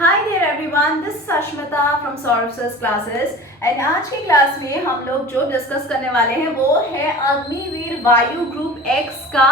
Hi there everyone, this is Ashmita from Saurabh's classes and आज की क्लास में हम लोग जो डिस्कस करने वाले हैं वो है अग्निवीर वायु ग्रुप एक्स का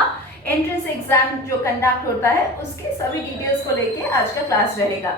एंट्रेंस एग्जाम जो कंडक्ट होता है उसके सभी डिटेल्स को लेके आज का क्लास रहेगा।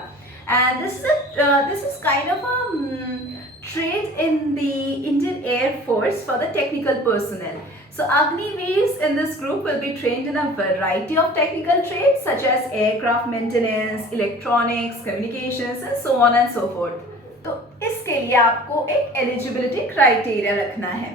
And this is kind of a trade in the Indian Air Force for the technical personnel. So Agniveers in this group will be trained in a variety of technical trades such as aircraft maintenance, electronics, communications and so on and so forth. तो इसके लिए आपको एक eligibility criteria रखना है।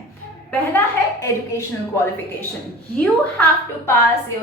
पहला है educational qualification. You have to pass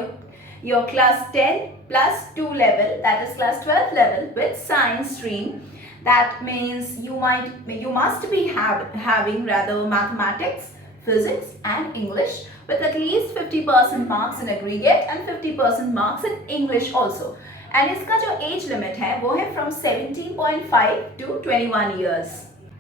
your class 10 plus 2 level, that is class 12 level with science stream. That means you must be having rather mathematics, physics and English with at least 50% marks in aggregate and 50% marks in English also. And इसका जो age limit है वो है from 17.5 to 21 years.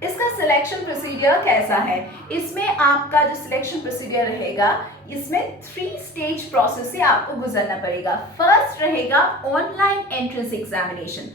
इसका selection procedure कैसा है? इसमें आपका जो सिलेक्शन प्रोसीजर रहेगा इसमें 3 स्टेज प्रोसेस से आपको गुजरना पड़ेगा। फर्स्ट रहेगा ऑनलाइन एंट्रेंस एग्जामिनेशन।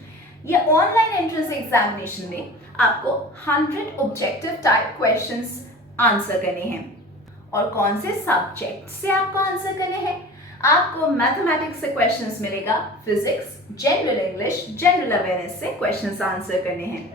ये ऑनलाइन एंट्रेंस एग्जामिनेशन में आपको 100 ऑब्जेक्टिव टाइप क्वेश्चंस आंसर करने हैं। और कौन से सब्जेक्ट से आपको आंसर करने हैं? आपको मैथमेटिक्स से क्वेश्चंस मिलेगा, physics, general English, general awareness से क्वेश्चंस आंसर करने हैं।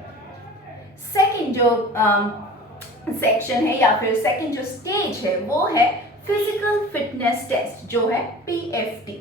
सेकंड जो सेक्शन है या फिर सेकंड जो स्टेज है वो है फिजिकल फिटनेस टेस्ट जो है PFT।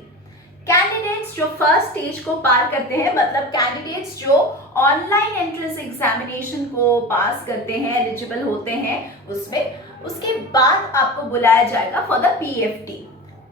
कैंडिडेट्स जो फर्स्ट स्टेज को पार करते हैं, मतलब कैंडिडेट्स जो ऑनलाइन एंट्रेंस एग्जामिनेशन को पास करते हैं, एलिजिबल होते हैं उसमें, उसके बाद आपको बुलाया जाएगा for the PFT।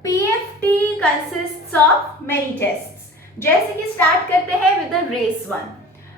PFT consists of many tests. जैसे कि स्टार्ट करते हैं विद द रेस 1।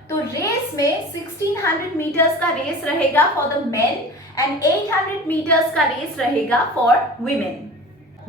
तो रेस में 1600 मीटर्स का रेस रहेगा for the men and 800 meters का रेस रहेगा for women.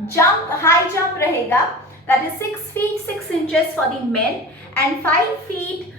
Jump, high jump रहेगा, that is 6 feet 6 inches for the men and 5 feet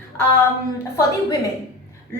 for the women.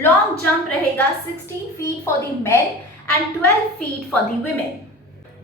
Long jump रहेगा 16 feet for the men and 12 feet for the women.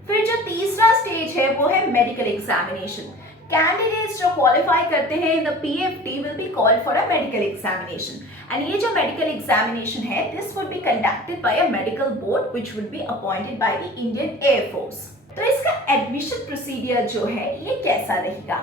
फिर जो तीसरा स्टेज है वो है मेडिकल एग्जामिनेशन। कैंडिडेट्स जो क्वालिफाई करते हैं in the PFT will be called for a medical examination. And ये जो मेडिकल एग्जामिनेशन है this would be conducted by a medical board which would be appointed by the Indian Air Force. तो इसका admission procedure जो है ये कैसा रहेगा?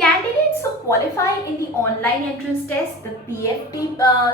Candidates who qualify in the online entrance test, the PFT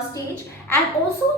stage, and also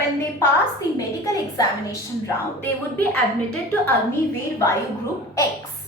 when they pass the medical examination round, they would be admitted to Agniveer Vayu Group X.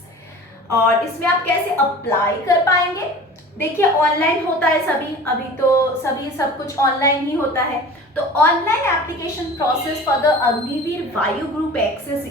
और इसमें आप कैसे अप्लाई कर पाएंगे? देखिए ऑनलाइन होता है अभी तो सब कुछ ऑनलाइन ही होता है। तो online application process for the Agniveer Vayu group X is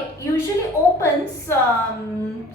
it usually opens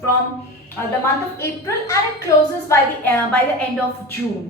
from the month of April and it closes by the end of June.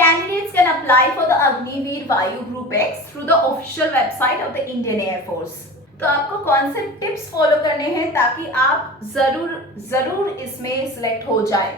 Candidates can apply for the Agniveer Vayu Group X through the official website of the Indian Air Force. तो आपको कौन से tips follow करने हैं ताकि आप जरूर इसमें सिलेक्ट हो जाए?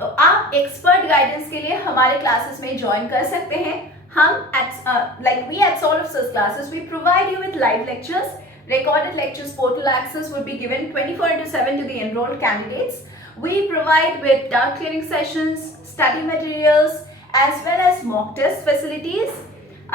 आप एक्सपर्ट गाइडेंस के लिए हमारे क्लासेस में ज्वाइन कर सकते हैं। हम at Soloph's classes we provide you with live lectures. Recorded lectures portal access would be given 24/7 to the enrolled candidates. We provide with doubt clearing sessions, study materials as well as mock test facilities.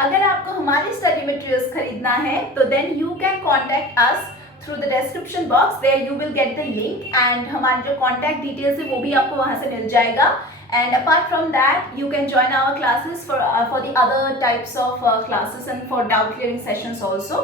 अगर आपको हमारी study materials खरीदना है तो then you can contact us through the description box. There you will get the link and हमारे जो contact details है वो भी आपको वहाँ से मिल जाएगा. And apart from that, you can join our classes for the other types of classes and for doubt clearing sessions also.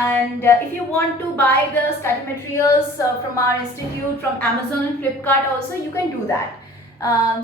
And if you want to buy the study materials from our institute, from Amazon and Flipkart also, you can do that.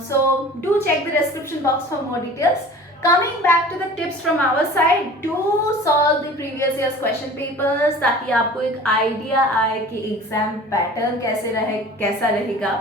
So do check the description box for more details. Coming back to the tips from our side, do solve the previous year's question papers ताकि आपको एक idea आए कि exam pattern कैसा रहेगा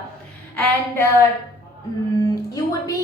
and you would be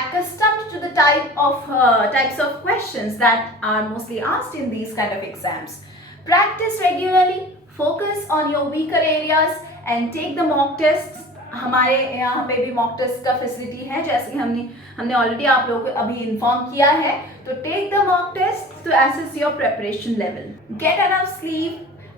accustomed to the types of questions that are mostly asked in these kind of exams. Practice regularly, focus on your weaker areas and take the mock tests. हमारे यहाँ पे भी mock test का फैसिलिटी है, जैसे कि हमने ऑलरेडी आप लोगों को अभी इन्फॉर्म किया है। तो take the mock test to assess your preparation level, get enough sleep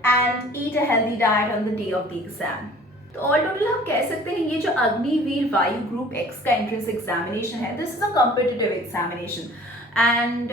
and eat a healthy diet on the day of the exam. तो ऑल टोटल हम कह सकते हैं ये जो अग्निवीर वायु ग्रुप एक्स का एंट्रेंस एग्जामिनेशन है, this is a competitive examination and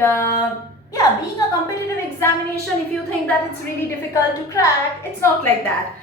yeah, being a competitive examination, if you think that it's really difficult to crack, it's not like that.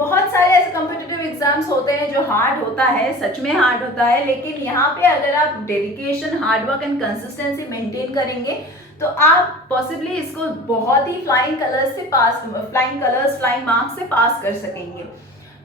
बहुत सारे ऐसे कॉम्पिटिटिव एग्जाम्स होते हैं जो हार्ड होता है, सच में हार्ड होता है, लेकिन यहाँ पे अगर आप dedication, hard work and consistency maintain करेंगे तो आप पॉसिबली इसको बहुत ही फ्लाइंग मार्क्स से पास कर सकेंगे.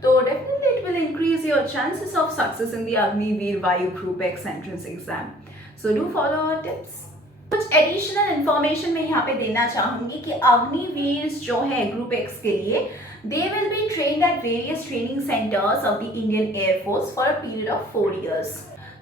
तो definitely it will increase your chances of success in the Agniveer Vayu group X entrance exam. So do follow our tips. कुछ एडिशनल इंफॉर्मेशन मैं यहाँ पे देना चाहूंगी कि अग्निवीर जो है ग्रुप एक्स के लिए, they will be trained at various training centres of the Indian air force for a period of 4 years.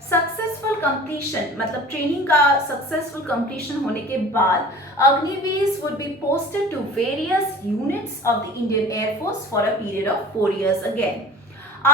Successful completion मतलब ट्रेनिंग का सक्सेसफुल कंप्लीशन होने के बाद Agniveer would be posted to various units of the Indian air force for a period of 4 years again.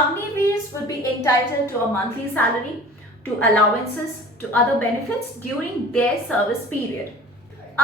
Agniveers would be entitled to a monthly salary, to allowances, to other benefits during their service period.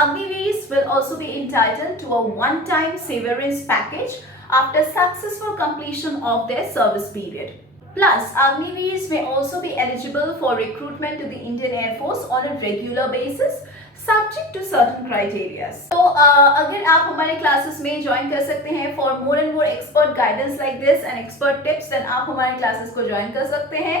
Agniveers will also be entitled to a one-time severance package after successful completion of their service period. Plus, Agniveers may also be eligible for recruitment to the Indian Air Force on a regular basis, subject to certain criteria. तो अगर आप हमारे क्लासेस में ज्वाइन कर सकते हैं for more and more expert guidance like this and expert tips, then आप हमारे क्लासेस को ज्वाइन कर सकते हैं.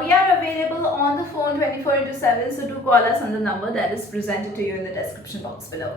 We are available on the phone 24/7, so do call us on the number that is presented to you in the description box below.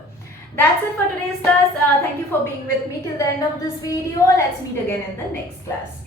That's it for today's class. Thank you for being with me till the end of this video. Let's meet again in the next class.